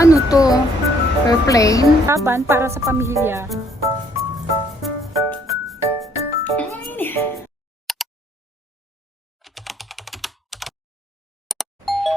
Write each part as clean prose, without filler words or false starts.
Ano to? Airplane? Laban para sa pamilya.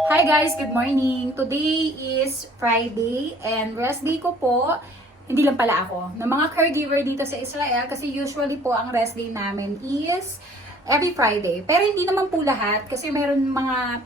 Hi guys! Good morning! Today is Friday and rest day ko po. Hindi lang pala ako. Ng mga caregiver dito sa Israel kasi usually po ang rest day namin is every Friday. Pero hindi naman po lahat kasi meron mga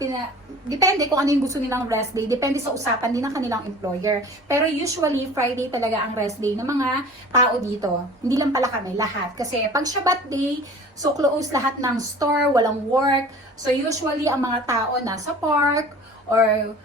depende kung ano yung gusto nilang rest day. Depende sa usapan din ng kanilang employer. Pero usually Friday talaga ang rest day ng mga tao dito. Hindi lang pala kami, lahat. Kasi pag Shabbat day, so close lahat ng store, walang work. So usually ang mga tao nasa park or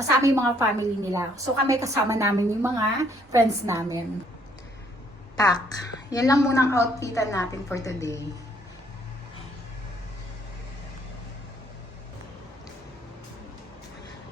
kasama yung mga family nila. So kami kasama namin yung mga friends namin. Tak. Yan lang munang outfitan natin for today.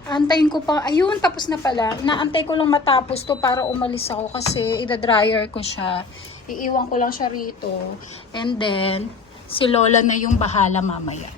Antayin ko pa. Ayun, tapos na pala. Naantay ko lang matapos to para umalis ako kasi ida-dryer ko siya. Iiwan ko lang siya rito. And then, si Lola na yung bahala mamaya.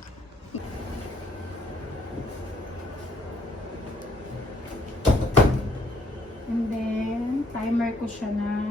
And then, timer ko siya na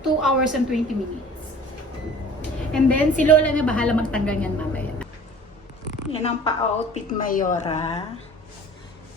2 hours and 20 minutes. And then, si Lola na bahala magtanggal yan mamaya. Yan ang pa-outfit Mayora.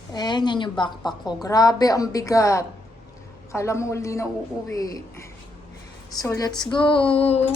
Eh, yan yung backpack ko. Grabe, ang bigat. Kala mo uli na uuwi. So, let's go!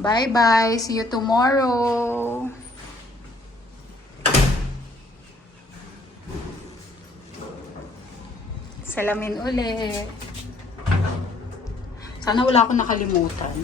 Bye-bye! See you tomorrow! Salamin ulit. Sana wala akong nakalimutan.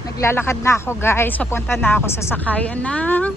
Naglalakad na ako guys. Papunta na ako sa sakayan ng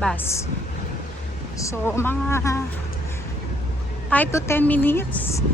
bus. So, mga 5 to 10 minutes.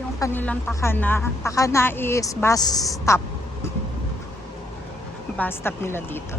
Yung kanilang Takana. Takana is bus stop. Bus stop nila dito.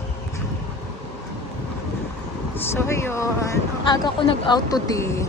So, yun. Ang aga ko nag-out today.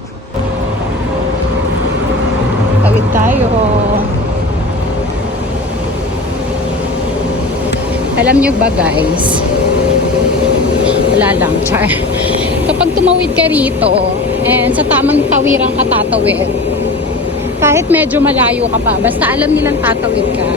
Tawid tayo. Alam nyo ba guys, wala lang, char. Kapag tumawid ka rito, and sa tamang tawirang ka tatawid, kahit medyo malayo ka pa, basta alam nilang tatawid ka,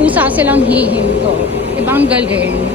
usa silang hihinto. Ibang galing.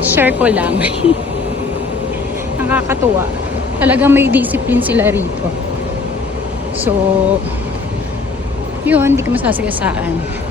Share ko lang. Nakakatuwa. Talagang may discipline sila rito. So, yun, hindi ka masasagasaan.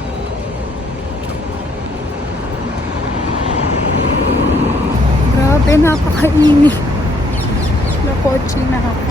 Grabe, napakainit. Nakotse na ako.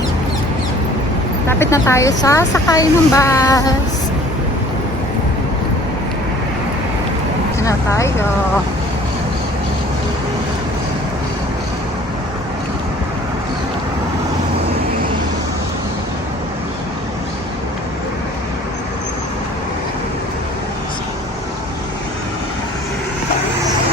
Lapit na tayo sa sakay ng bus. Ito na tayo.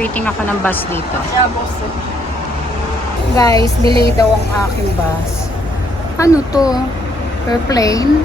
Waiting ako ng bus dito. Guys, delay daw ang aking bus. Ano to? Airplane?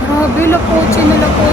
Grabe, lakotse na ako.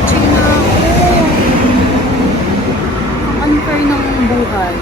Ang unfair ng buhay.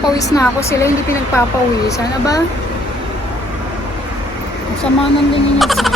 Pawis na ako. Sila hindi pinagpapawis. Ano ba? Ang sama ng tingin niya.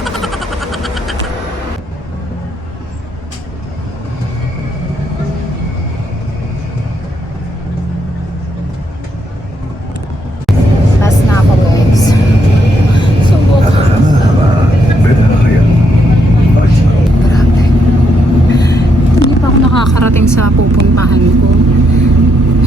Nakakarating sa pupuntahan ko.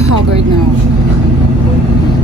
Haggard na ako.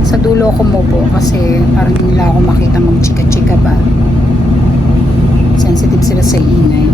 Sa dulo ko mo kasi parang hindi nila ako makita mag-chika-chika ba. Sensitive sila sa ingay.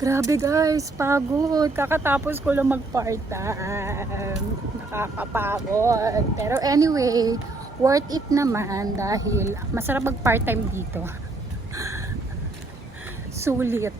Grabe guys, pagod. Kakatapos ko lang mag-part-time. Nakakapagod. Pero anyway, worth it naman dahil masarap mag-part-time dito. Sulit.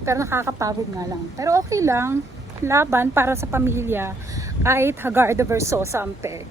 Pero nakakapagod nga lang. Pero okay lang. Laban para sa pamilya. Kahit Hagarda Versosa ang peg.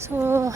So,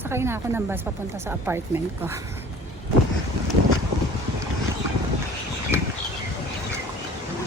sakay na ako ng bus papunta sa apartment ko.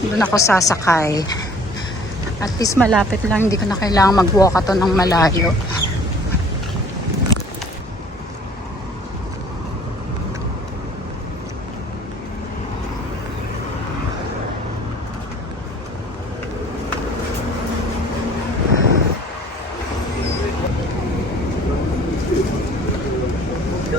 Doon ako sasakay. At least malapit lang, hindi ko na kailangan mag-walk ato ng malayo.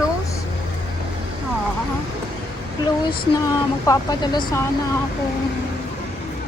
Close? Close na. Magpapadala sana ako.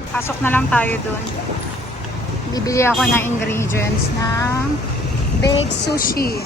Pasok na lang tayo dun. Bibili ako ng ingredients ng baked sushi.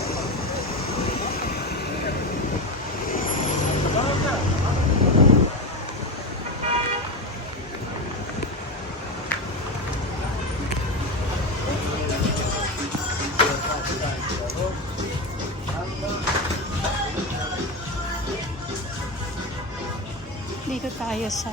Dito tayo sa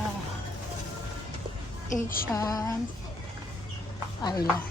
Asian Island.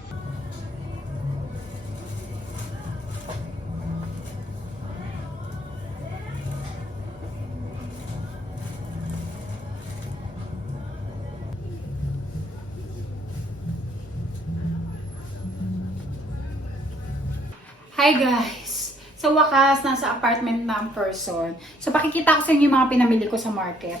Hi guys! Sa wakas, nasa apartment na ang person. So pakikita ko sa inyo yung mga pinamili ko sa market.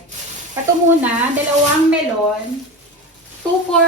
Ito muna, dalawang melon. 2 for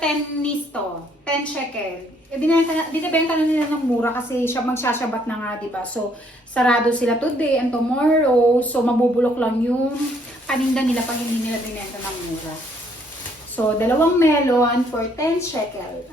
10 nisto. 10 shekel. Dinibenta na nila ng mura kasi siya magsasyabat na nga, diba? So, sarado sila today and tomorrow. So, mabubulok lang yung paninda nila pag hindi nila binenta ng mura. So, dalawang melon for 10 shekel.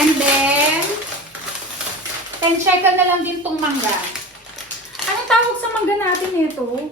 And then, 10 shekel na lang din tong mangga. Anong tawag sa mangga natin ito?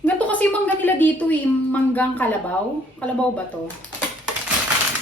Ganito kasi yung mangga nila dito eh. Manggang kalabaw. Kalabaw ba to?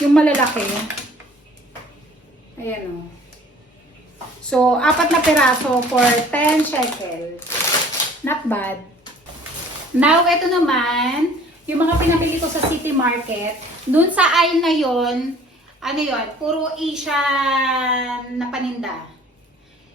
Yung malalaki. Ayan o. So, 4 na peraso for 10 shekel. Not bad. Now, ito naman, yung mga pinabili ko sa City Market. Doon sa aisle na yon, ano yon? Puro Asian na paninda.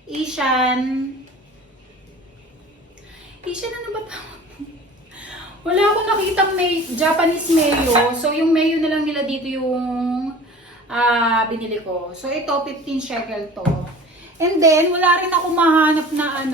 Asian ano ba tawag? Wala akong nakitang Japanese mayo. So, yung mayo na lang nila dito yung binili ko. So, ito, 15 shekel to. And then, wala rin ako mahanap na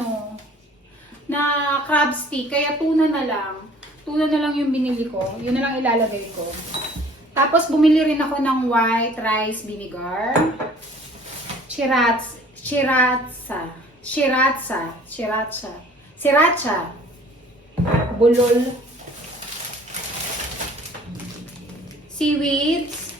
na crab stick. Kaya tuna na lang. Tuna na lang yung binili ko. Yun na lang ilalagay ko. Tapos, bumili rin ako ng white rice vinegar. Sriracha. Bulol. Seaweeds.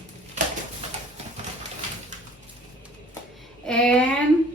And,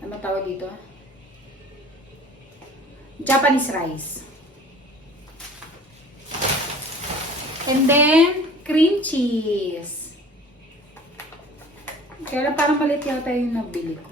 ano tawag dito? Japanese rice. And then, cream cheese. Kaya lang parang malit yata yung nabili ko.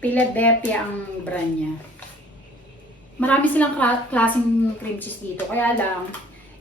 Philadelphia ang brand niya. Marami silang klaseng cream cheese dito. Kaya lang,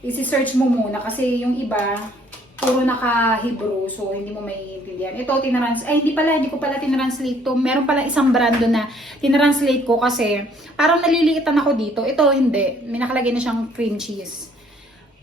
isi-search mo muna kasi yung iba, puro naka-Hebrew. So, hindi mo maiintindihan. Ito, hindi ko pala tinranslate to. Meron pala isang brand doon na tinranslate ko kasi parang naliliitan ako dito. Ito, hindi. May nakalagay na siyang cream cheese.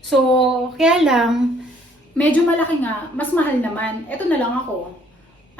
So, kaya lang, medyo malaki nga. Mas mahal naman. Ito na lang ako.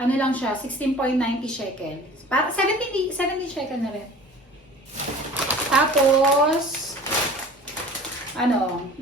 Ano lang siya, 16.90 shekel. Para 70 shekel na rin. Tapos,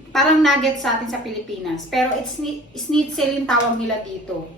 parang nuggets sa atin sa Pilipinas. Pero it's schnitzel yung tawag nila dito.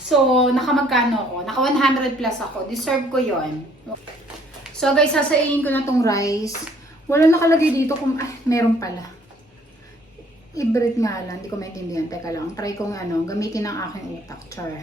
So, nakamagkano ako? Naka 100 plus ako. Deserve ko yon. So, guys, sasayin ko na tong rice. Wala nakalagay dito kung, meron pala. Hybrid nga lang, hindi ko maintindihan. Teka lang, try kong gamitin ang aking utak. Char.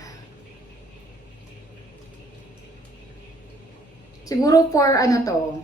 Siguro for to.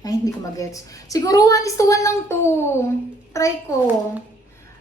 Ay, hindi ko magets. Siguro 1:1 lang to. Try ko.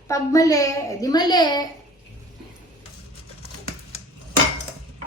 Pag mali, di mali.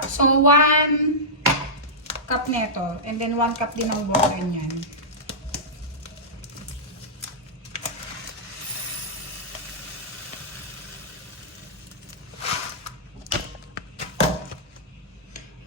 So, 1 cup nito. And then 1 cup din ng water niyan.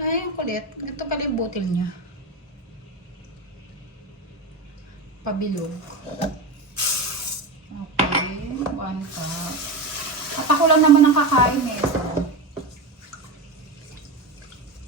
Ay, ang kulit. Ito pala yung bottle niya. Pabilog. Okay. 1 cup. At ako lang naman ang kakain nito.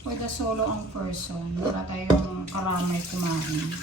Pwede solo ang person. Wala tayong karamay kumain.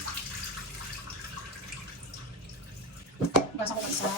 Basa ko isa.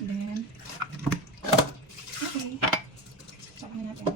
Then, okay. Sabi natin.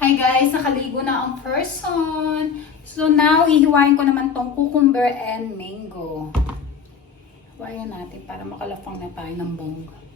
Hi guys, nakaligo na ang person. So now, ihiwain ko naman tong cucumber and mango. Hiwain natin para makalafang na tayo ng bongga.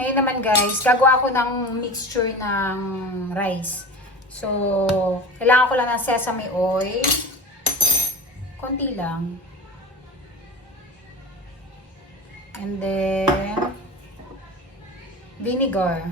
Ngayon naman guys, gagawa ako ng mixture ng rice. So, kailangan ko lang ng sesame oil. Konti lang. And then, vinegar.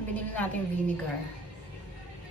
Binili natin vinegar.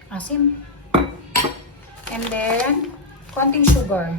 Asim. And then, konting sugar.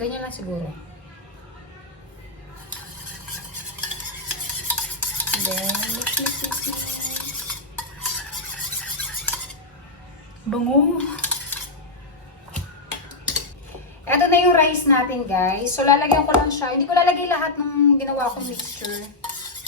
Ganyan lang siguro. And then, mix. Bango. Ito na yung rice natin, guys. So, lalagyan ko lang siya. Hindi ko lalagay lahat ng ginawa kong mixture.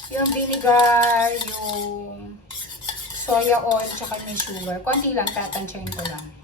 Yung vinegar, yung soya oil, tsaka yung sugar. Konti lang, tatansyahin ko lang.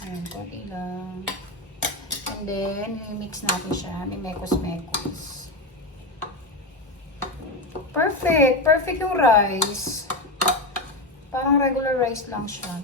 Ayan, konti lang. And then, mix natin siya. May mekos-mekos. Perfect! Perfect yung rice. Parang regular rice lang siya.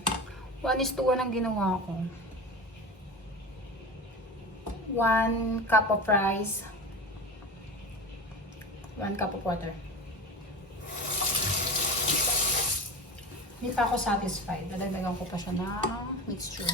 1:1 ang ginawa ko. 1 cup of rice. 1 cup of water. Hindi pa ako satisfied. Dadagdagan ko pa siya ng mixture.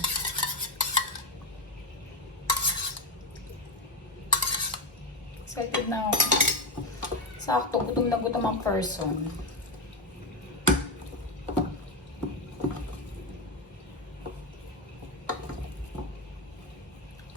Excited na ako. Sakto, gutom na gutom ang person.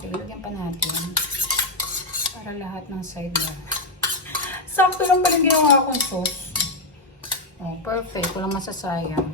Lagyan pa natin para lahat ng side na. Sakto lang pa rin ginawa akong sauce. Oh, perfect. Walang masasayang.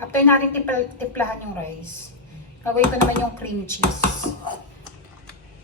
After natin tiplahan yung rice, gagawin ko naman yung cream cheese.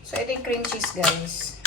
So, ito yung cream cheese, guys.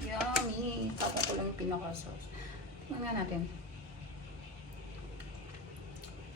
Yummy. Tapos ko lang yung pinaka-sauce. Tingnan nga natin.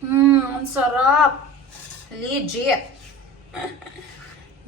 Ang sarap. Legit.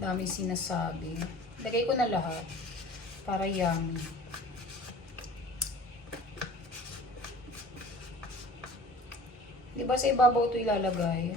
Dami sinasabi. Lagay ko na lahat. Para yummy. Diba sa ibabaw ito ilalagay?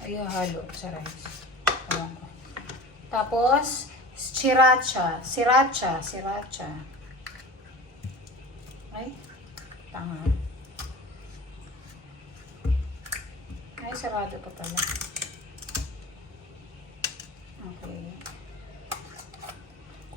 Ay, halo sa rice. Ayan ko. Tapos, sriracha. Ay, tanga. Ay, sarado pa pala. Okay.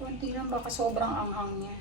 Kunti lang, baka sobrang anghang niya.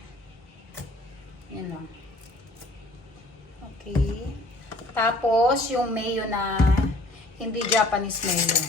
Yan lang. Okay. Tapos, yung mayo na hindi Japanese mayo.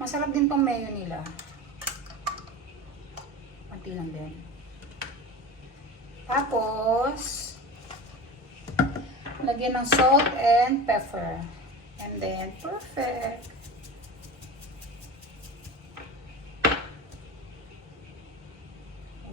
Masarap din tong mayo nila. Kunti lang din. Tapos, lagyan ng salt and pepper. And then, perfect.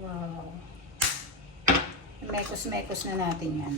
Wow. Mekos-mekos na natin yan.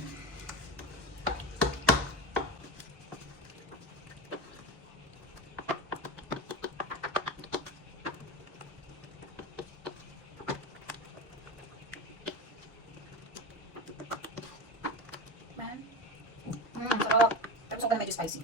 Sarap. Tapos ako na medyo spicy.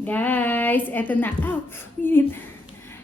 Guys, eto na. Oh, init.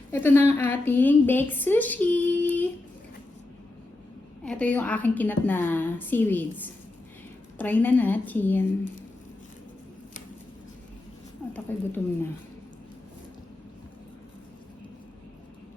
Ito na ang ating baked sushi. Ito yung aking kinat na seaweeds. Try na natin. At ako'y gutom na.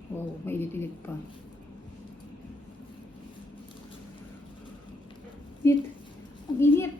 Wow, mainit-init pa. Init. Ang init.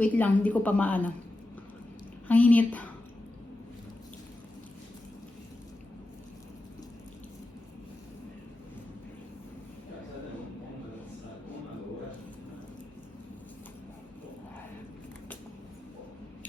Wait lang, hindi ko pa maano. Ang init.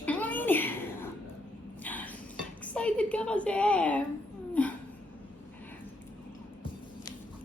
Ang init. Excited ka kasi.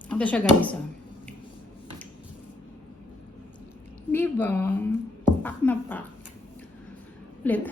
Ito siya guys. Oh. Diba? Pak na pak. Ulit.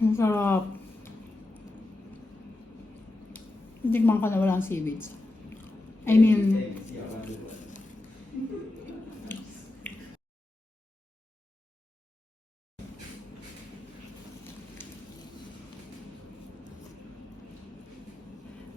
Ang sarap. Tikman ko na walang seaweeds. I mean,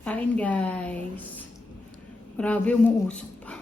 kain guys. Grabe, umuusok pa.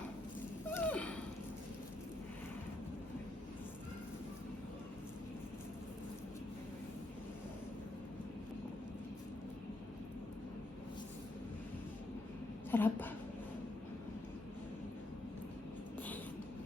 Sarap.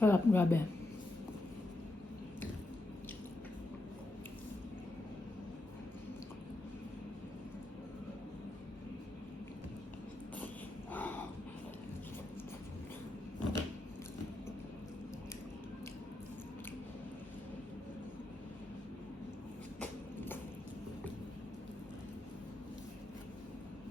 Sarap, grabe.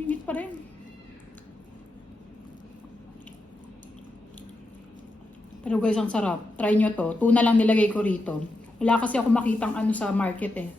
Init pa rin. Pero guys, ang sarap. Try nyo to. Tuna lang nilagay ko rito. Wala kasi ako makitang ano sa market eh.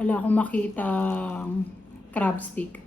Wala akong makitang crab stick.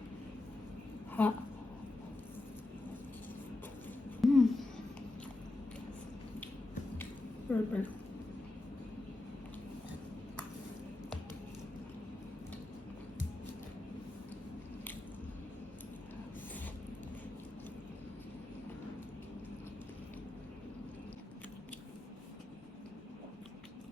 Ha? Perfect.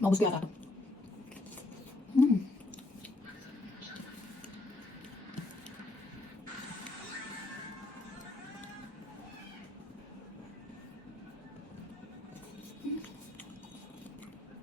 Maubos ko yata ito.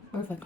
Perfect.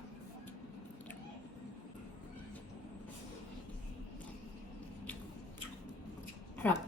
Sarap.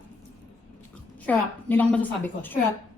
Sarap. Nilang masasabi ko. Sarap.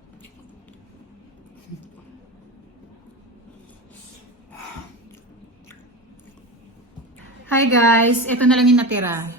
Hi guys, ito na lang yung natira.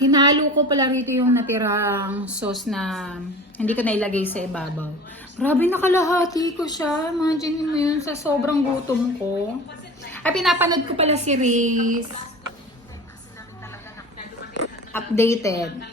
Hinalo ko pala rito yung natirang sauce na hindi ko nailagay sa ibabaw. Grabe, nakalahati ko siya. Imagine mo yun sa sobrang gutom ko. Ay, pinapanood ko pala si Riz. Updated.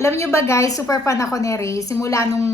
Alam niyo ba guys, super fan ako ni Riz. Simula nung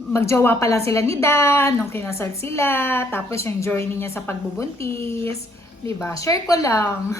magjowa pa lang sila ni Dan, nung kinasal sila, tapos yung journey niya sa pagbubuntis. Diba? Share ko lang.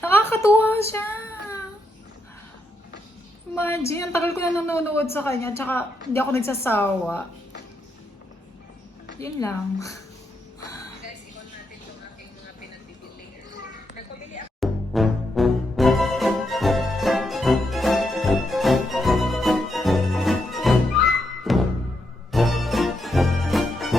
Nakakatuwa siya. Imagine, ang tagal ko na nanonood sa kanya, tsaka hindi ako nagsasawa. Yun lang.